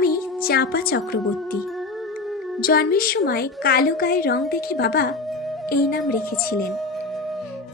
আমি চাঁপা চক্রবর্তী। জন্মের সময় কালো গায়ের রং দেখে বাবা এই নাম রেখেছিলেন।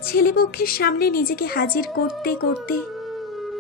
ছেলেপক্ষের সামনে নিজেকে হাজির করতে করতে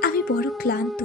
আমি বড় ক্লান্ত।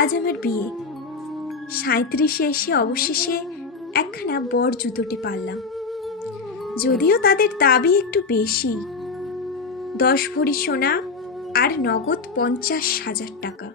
আজ আমার বিয়ে। 37-এ এসে অবশেষে একখানা বর জুতোতে পারলাম, যদিও তাদের দাবি একটু বেশি। 10 ভরি সোনা আর নগদ 50,000 টাকা।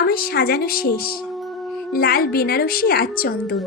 আমার সাজানো শেষ। লাল বেনারসি আর চন্দন,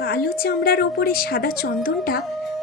কালো চামড়ার ওপরে সাদা চন্দনটা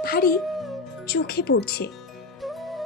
ভারী চোখে পড়ছে।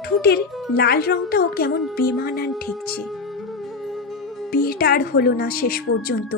ঠোঁটের লাল রংটাও কেমন বেমানান ঠেকছে। বিয়েটা আর হলো না শেষ পর্যন্ত।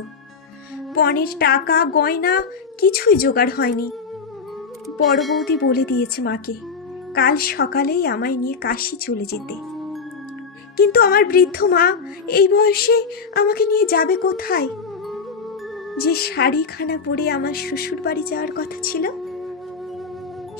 পণের টাকা গয়না কিছুই জোগাড় হয়নি। বড় বৌদি বলে দিয়েছে মাকে কাল সকালেই আমায় নিয়ে কাশি চলে যেতে। কিন্তু আমার বৃদ্ধ মা এই বয়সে আমাকে নিয়ে যাবে কোথায়? যে শাড়িখানা পরে আমার শ্বশুর বাড়ি যাওয়ার কথা ছিল,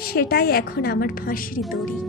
সেটাই এখন আমার ফাঁসির দড়ি।